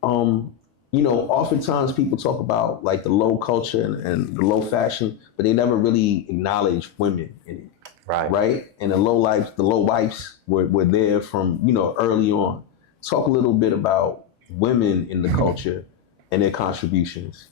oftentimes people talk about like the low culture and the low fashion, but they never really acknowledge women in it. Right? And the low wives were there from, early on. Talk a little bit about women in the culture and their contributions.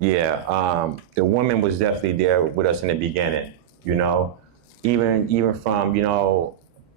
Yeah, the woman was definitely there with us in the beginning, even from,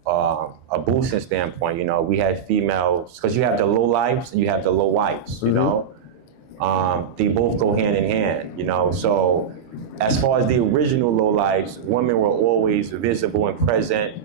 a boosting standpoint, we had females, because you have the low lives and you have the low wives, they both go hand in hand, so as far as the original low lives, women were always visible and present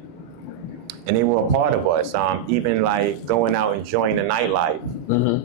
and they were a part of us. Even like going out enjoying the nightlife,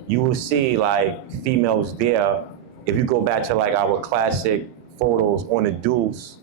you will see like females there. If you go back to like our classic photos on the Deuce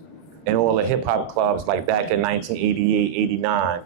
and all the hip hop clubs like back in 1988, 89,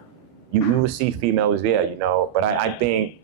you will see females there, you know. But I think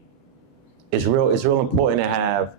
it's real important to have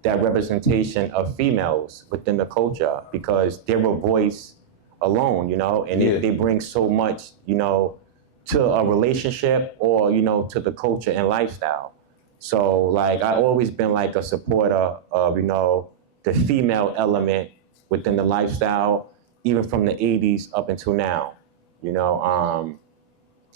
that representation of females within the culture because they're a voice alone, you know, and they bring so much, you know, to a relationship or, you know, to the culture and lifestyle. So like I always been like a supporter of, you know, the female element within the lifestyle, even from the 80s up until now, you know,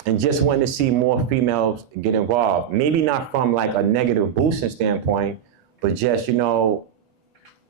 and just wanted to see more females get involved. Maybe not from like a negative boosting standpoint, but just, you know,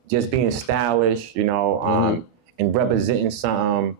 just being stylish, you know, and representing something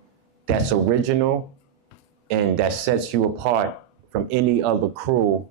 that's original and that sets you apart from any other crew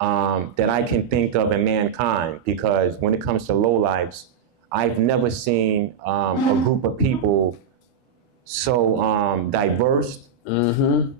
that I can think of in mankind. Because when it comes to lowlifes, I've never seen a group of people so diverse and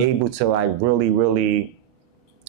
able to like really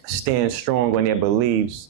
stand strong on their beliefs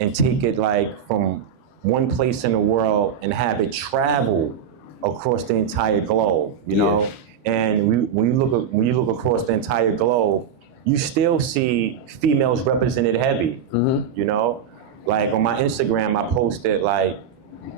and take it like from one place in the world and have it travel across the entire globe, you know? And when you look across the entire globe, you still see females represented heavy, you know? Like on my Instagram, I posted like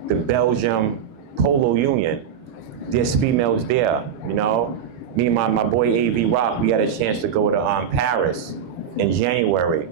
the Belgium Polo Union. There's females there, you know? Me and my boy AV Rock, we had a chance to go to Paris in January.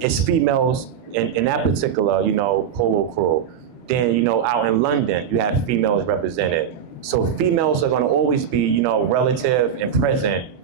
It's females in that particular, you know, polo crew. Then, you know, out in London, you have females represented. So females are gonna always be, you know, relative and present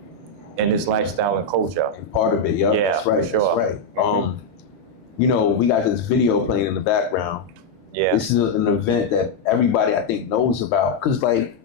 in this lifestyle and culture. And part of it, yeah, that's right, for sure. that's right. You know, we got this video playing in the background. Yeah. This is an event that everybody I think knows about. Cause like,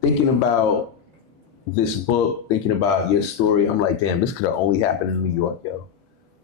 thinking about this book, thinking about your story, I'm like, damn, this could have only happened in New York, yo.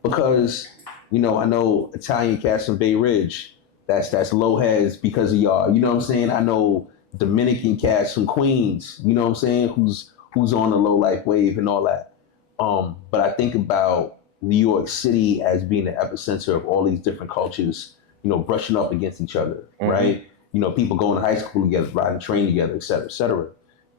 Because, you know, I know Italian cats from Bay Ridge, that's low heads because of y'all. You know what I'm saying? I know Dominican cats from Queens, you know what I'm saying, who's on the low life wave and all that. But I think about New York City as being the epicenter of all these different cultures, you know, brushing up against each other, right? You know, people going to high school together, riding train together, et cetera, et cetera.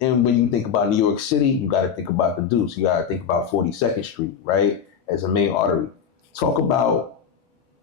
And when you think about New York City, you got to think about the Deuce. You got to think about 42nd Street, right, as a main artery. Talk about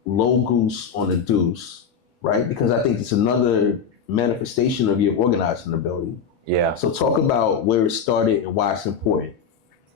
Low Goose on the Deuce, right? Because I think it's another manifestation of your organizing ability. Yeah. So talk about where it started and why it's important.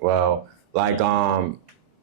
Well, like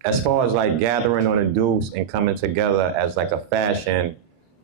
as far as like gathering on the Deuce and coming together as like a fashion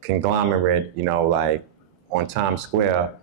conglomerate, you know, like on Times Square,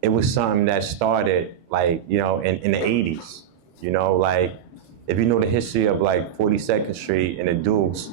it was something that started like, you know, in the 80s, you know, like if you know the history of like 42nd Street and the Deuce,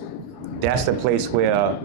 that's the place where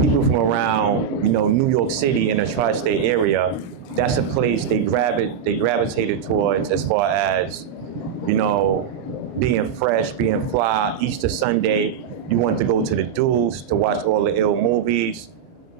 people from around, you know, New York City and the tri-state area, that's a place they gravitated towards as far as, you know, being fresh, being fly. Easter Sunday, you wanted to go to the Deuce to watch all the ill movies.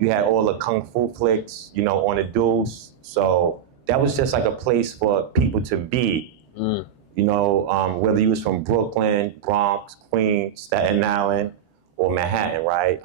You had all the kung fu flicks, you know, on the Deuce. So that was just like a place for people to be, you know, whether you was from Brooklyn, Bronx, Queens, Staten Island, or Manhattan, right?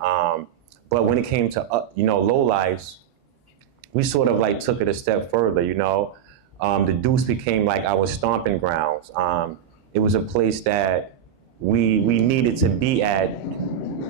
But when it came to, you know, lowlifes, we sort of like took it a step further, you know. The Deuce became like our stomping grounds. It was a place that we needed to be at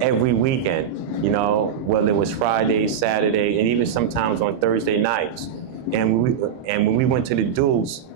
every weekend, you know, whether it was Friday, Saturday, and even sometimes on Thursday nights. And when we went to the Deuce,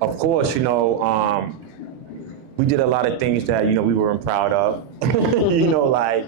of course, you know, we did a lot of things that, you know, we weren't proud of, you know, like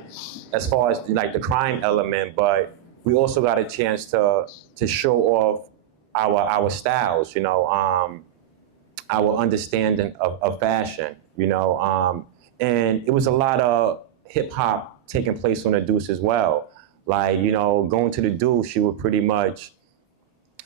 as far as like the crime element, but we also got a chance to show off our styles, you know, our understanding of fashion, you know, and it was a lot of hip hop taking place on the Deuce as well. Like, you know, going to the Deuce, you would pretty much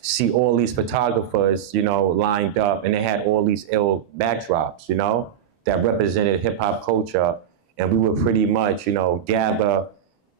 see all these photographers, you know, lined up, and they had all these ill backdrops, you know, that represented hip hop culture. And we would pretty much, you know, gather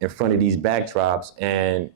in front of these backdrops and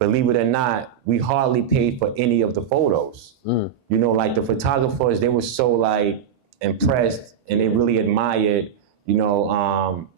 believe it or not, we hardly paid for any of the photos. You know, like the photographers, they were so like impressed and they really admired, you know,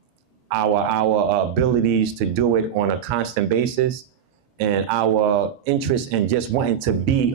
our abilities to do it on a constant basis, and our interest in just wanting to be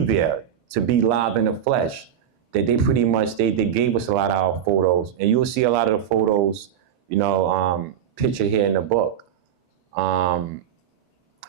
there, to be live in the flesh. That they pretty much they gave us a lot of our photos, and you'll see a lot of the photos, you know, pictured here in the book. But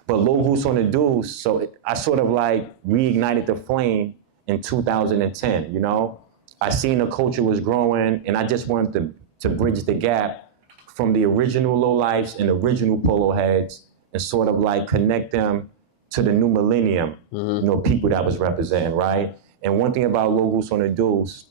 Low Goose on the Deuce, so I sort of like reignited the flame in 2010, you know? I seen the culture was growing, and I just wanted to bridge the gap from the original lowlifes and original polo heads and sort of like connect them to the new millennium, you know, people that was representing, right? And one thing about Low Goose on the Deuce,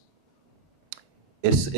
it's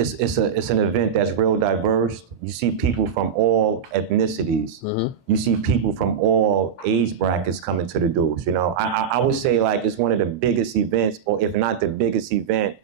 an event that's real diverse. You see people from all ethnicities. You see people from all age brackets coming to the Deuce. You know, I would say like it's one of the biggest events, or if not the biggest event,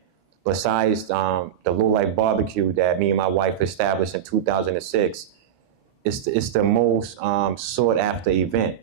besides the Low Life Barbecue that me and my wife established in 2006. It's the most sought after event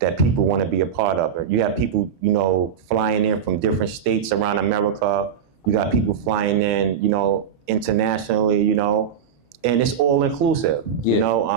that people want to be a part of. You have people, you know, flying in from different states around America. You got people flying in, you know, internationally, you know, and it's all inclusive. You know,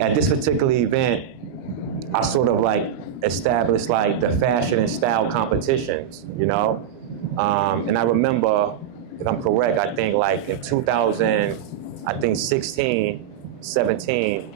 at this particular event, I sort of like established like the fashion and style competitions, you know, and I remember, if I'm correct, I think like in 2016, 17,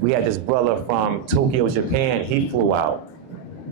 we had this brother from Tokyo, Japan. He flew out,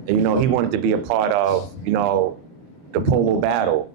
and, you know, he wanted to be a part of, you know, the polo battle.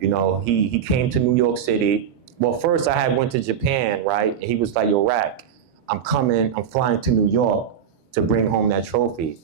You know, he came to New York City. Well, first I had went to Japan, right? And he was like, yo, Rack, I'm flying to New York to bring home that trophy.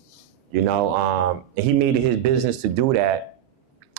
You know, and he made it his business to do that.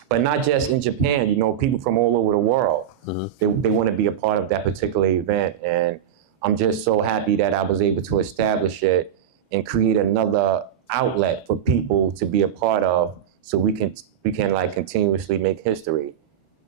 But not just in Japan, you know, people from all over the world, they want to be a part of that particular event. And I'm just so happy that I was able to establish it and create another outlet for people to be a part of, so we can like continuously make history,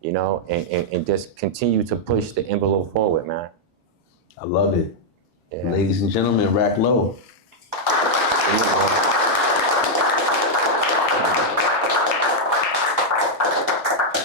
you know, and just continue to push the envelope forward, man. I love it. Yeah. Ladies and gentlemen, Rack-Lo.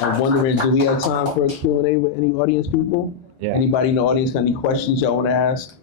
I'm wondering, do we have time for a Q&A with any audience people? Yeah. Anybody in the audience got any questions y'all want to ask?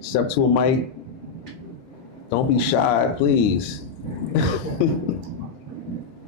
Step to a mic. Don't be shy, please.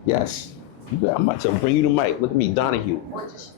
Yes. I'm about to bring you the mic. Look at me, Donahue. Or just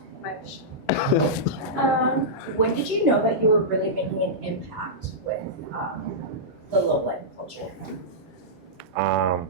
When did you know that you were really making an impact with the low life culture? I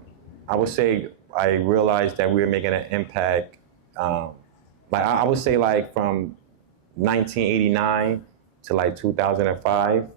would say I realized that we were making an impact. Like I would say, like from 1989 to like 2005,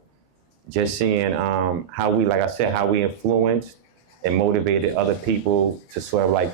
just seeing how we, like I said, how we influenced and motivated other people to sort of like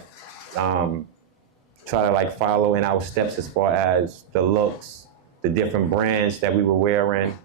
try to like follow in our steps as far as the looks, the different brands that we were wearing,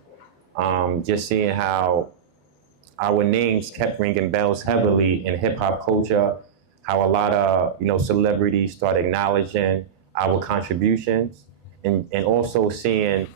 just seeing how our names kept ringing bells heavily in hip hop culture, how a lot of, you know, celebrities started acknowledging our contributions, and also seeing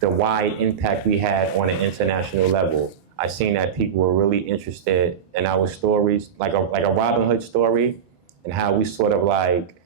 the wide impact we had on an international level. I seen that people were really interested in our stories, like a Robin Hood story, and how we sort of like,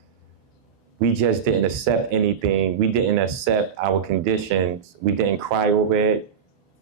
we just didn't accept anything. We didn't accept our conditions. We didn't cry over it.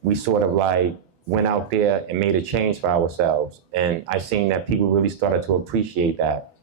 We sort of like went out there and made a change for ourselves. And I seen that people really started to appreciate that.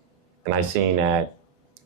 And I seen that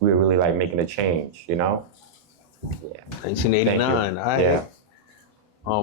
we were really like making a change, you know? Yeah. 1989, all right. Yeah.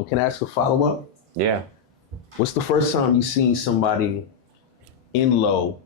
Can I ask a follow-up? Yeah. What's the first time you seen somebody in low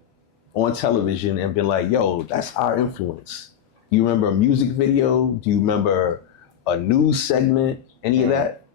on television and been like, yo, that's our influence? You remember a music video? Do you remember a news segment? Any of that?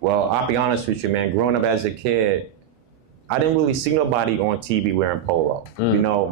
Well, I'll be honest with you, man. Growing up as a kid, I didn't really see nobody on TV wearing polo. You know,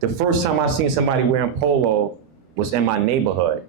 the first time I seen somebody wearing polo was in my neighborhood.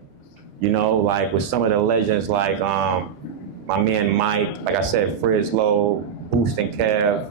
You know, like with some of the legends, like my man Mike, like I said, Frizz Low, Boost and Kev.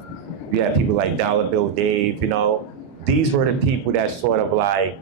We had people like Dollar Bill Dave, you know. These were the people that sort of like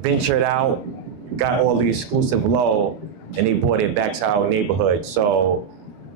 ventured out, got all the exclusive low, and they brought it back to our neighborhood. So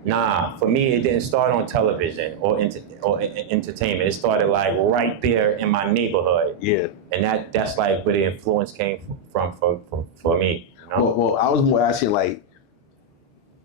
Nah, for me, it didn't start on television or entertainment. It started like right there in my neighborhood. Yeah. And that's like where the influence came from for me. You know? Well, I was more asking like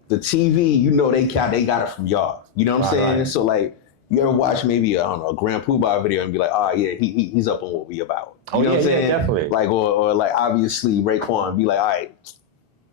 the TV. You know, they got it from y'all. You know what I'm saying? Right. So like, you ever watch maybe a Grand Poobah video and be like, oh yeah, he's up on what we about. You know what I'm saying? Yeah, definitely. Like or like obviously Raekwon be like, all right,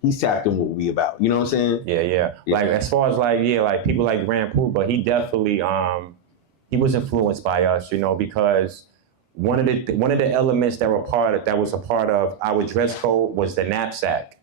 he's tapped in what we about. You know what I'm saying? Yeah. Like as far as like people like Grand Poobah, he definitely he was influenced by us, you know, because one of the elements that was a part of our dress code was the knapsack.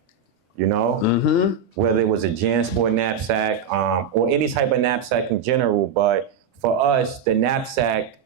You know, whether it was a JanSport knapsack or any type of knapsack in general, but for us, the knapsack,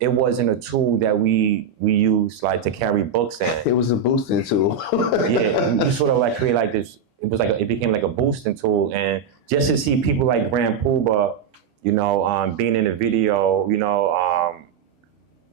it wasn't a tool that we used like to carry books in. It was a boosting tool. Yeah, you sort of like create like this. It became like a boosting tool, and just to see people like Grand Poobah, you know, being in the video, you know,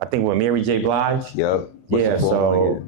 I think with Mary J. Blige. Yep. Yeah, so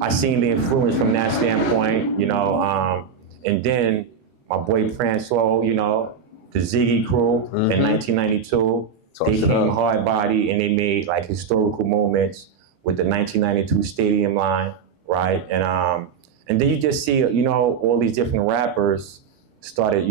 I seen the influence from that standpoint, you know, and then my boy Francois, you know, the Ziggy Crew in 1992. They came hard body and they made like historical moments with the 1992 stadium line, right? And then you just see, you know, all these different rappers started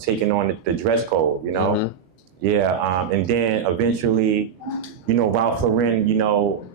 taking on the dress code, you know? Yeah, and then eventually, you know, Ralph Lauren, you know,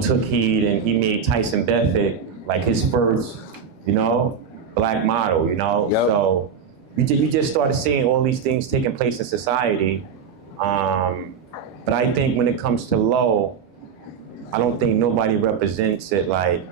took heed and he made Tyson Beckford like his first, you know, black model, you know? Yep. So you just started seeing all these things taking place in society. But I think when it comes to low, I don't think nobody represents it like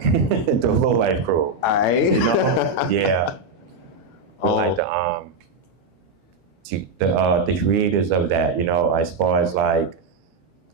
the Low Life crew. Aight. You know? Yeah. Like the creators of that, you know, as far as like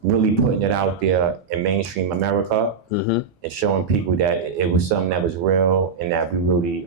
really putting it out there in mainstream America and showing people that it was something that was real and that we really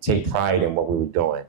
take pride in what we were doing.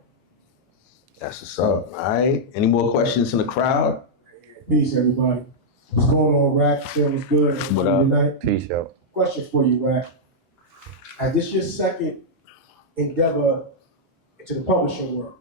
That's what's up. All right. Any more questions in the crowd? Peace, everybody. What's going on, Rack? Feeling good. What up? Tonight. Peace, yo. Question for you, Rack. As this your second endeavor into the publishing world,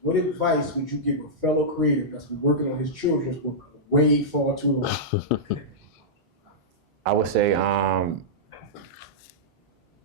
what advice would you give a fellow creative that's been working on his children's book way far too long? I would say,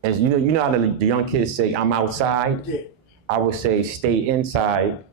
as you know how the young kids say, I'm outside. Yeah. I would say stay inside,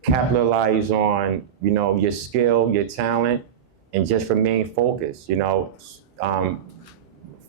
capitalize on, you know, your skill, your talent, and just remain focused, you know.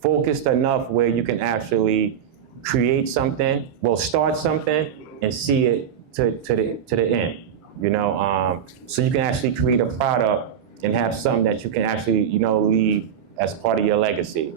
Focused enough where you can actually create something, start something and see it to the end, you know. So you can actually create a product and have something that you can actually, you know, leave as part of your legacy,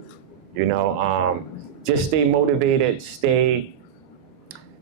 you know. Just stay motivated, stay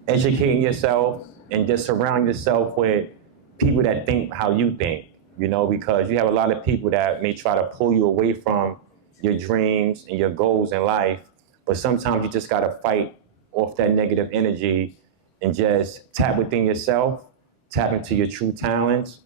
educating yourself, and just surround yourself with people that think how you think, you know, because you have a lot of people that may try to pull you away from your dreams and your goals in life, but sometimes you just gotta fight off that negative energy and just tap within yourself, tap into your true talents,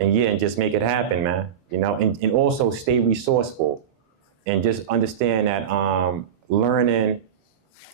and just make it happen, man, you know, and also stay resourceful and just understand that learning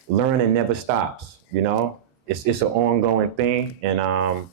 never stops, you know. It's an ongoing thing, and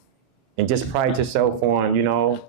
just pride yourself on, you know,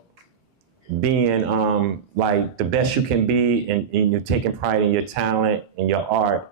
being like the best you can be, and you're taking pride in your talent and your art,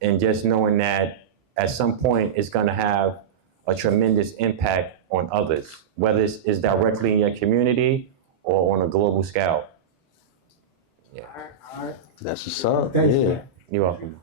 and just knowing that at some point it's gonna have a tremendous impact on others, whether it's directly in your community or on a global scale. Yeah. All right. That's what's up. Thanks, Yeah. man. You're welcome.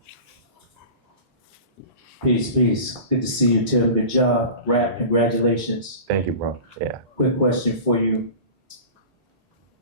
Peace. Good to see you, Tim. Good job. Rap, congratulations. Thank you, bro. Yeah. Quick question for you.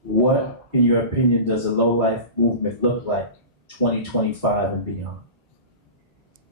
What, in your opinion, does a low-life movement look like 2025 and beyond?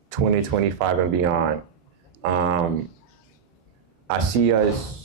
2025 and beyond. I see us,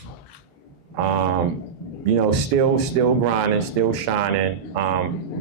you know, still grinding, still shining,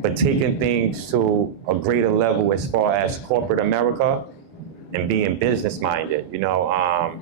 but taking things to a greater level as far as corporate America and being business-minded. You know,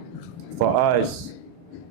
for us,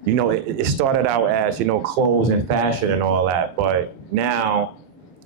you know, it started out as, you know, clothes and fashion and all that, but now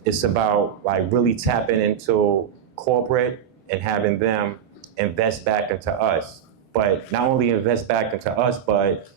it's about like really tapping into corporate and having them invest back into us but not only invest back into us, but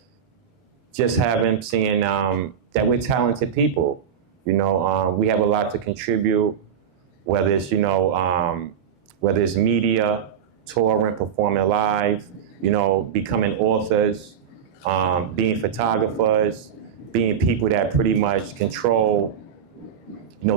just seeing that we're talented people. We have a lot to contribute, whether it's, whether it's media, touring, performing live, becoming authors, being photographers, being people that pretty much control,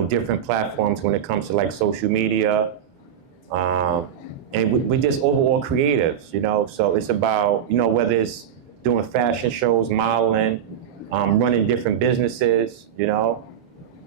different platforms when it comes to like social media. And we're just overall creatives, so it's about, whether it's doing fashion shows, modeling, running different businesses,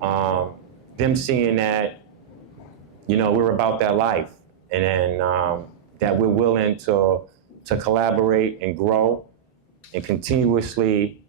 them seeing that, we're about that life, and then that we're willing to collaborate and grow and continuously,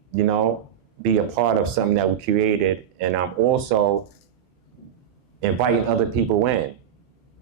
be a part of something that we created, and also inviting other people in,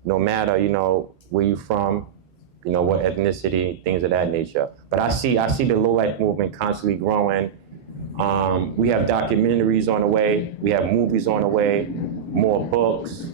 no matter, where you're from, what ethnicity, things of that nature. But I see the low life movement constantly growing. We have documentaries on the way. We have movies on the way, more books.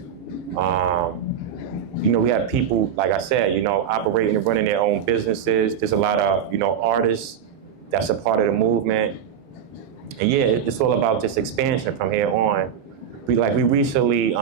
We have people, like I said, operating and running their own businesses. There's a lot of, artists that's a part of the movement. And yeah, it's all about just expansion from here on. We recently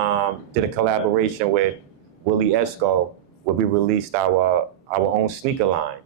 did a collaboration with Willie Esco, where we released our own sneaker line,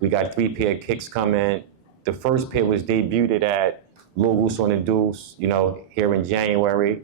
We got 3 pair of kicks coming. The first pair was debuted at Lil Goose on the Deuce, here in January.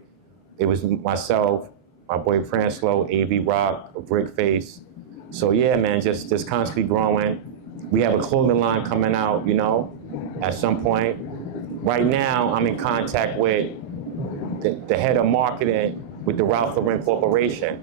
It was myself, my boy Pranslow, AV Rock, Brickface. So yeah, man, just constantly growing. We have a clothing line coming out, at some point. Right now, I'm in contact with the head of marketing with the Ralph Lauren Corporation.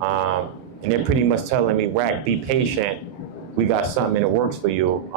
And they're pretty much telling me, Rack, be patient. We got something in the works for you.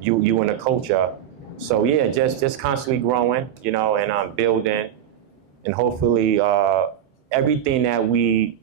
You and the culture. So yeah, just constantly growing, and building. And hopefully everything that we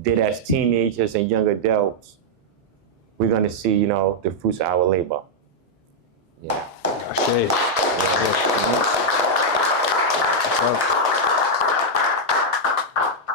did as teenagers and young adults, we're gonna see, the fruits of our labor. Yeah.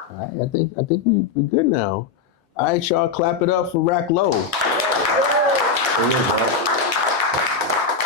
All right, I think we're good now. All right, y'all, clap it up for Rack-Lo.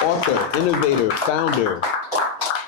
Author, innovator, founder,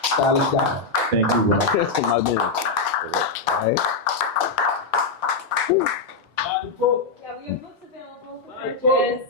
stylish guy. Thank you, bro. My man. All right. Yeah, we have books available for purchase.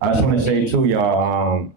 I just want to say too, y'all,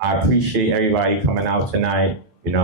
I appreciate everybody coming out tonight. You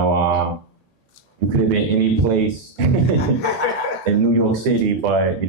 could have been any place in New York City, but,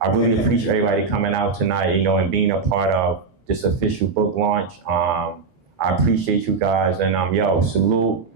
I really appreciate everybody coming out tonight, and being a part of this official book launch. I appreciate you guys, and salute,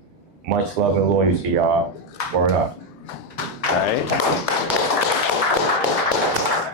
much love and loyalty, y'all. Word up. All right.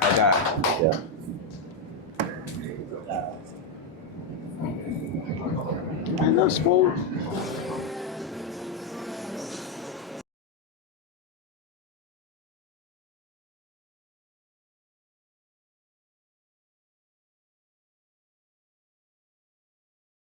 I got it. Yeah. I know, smooth.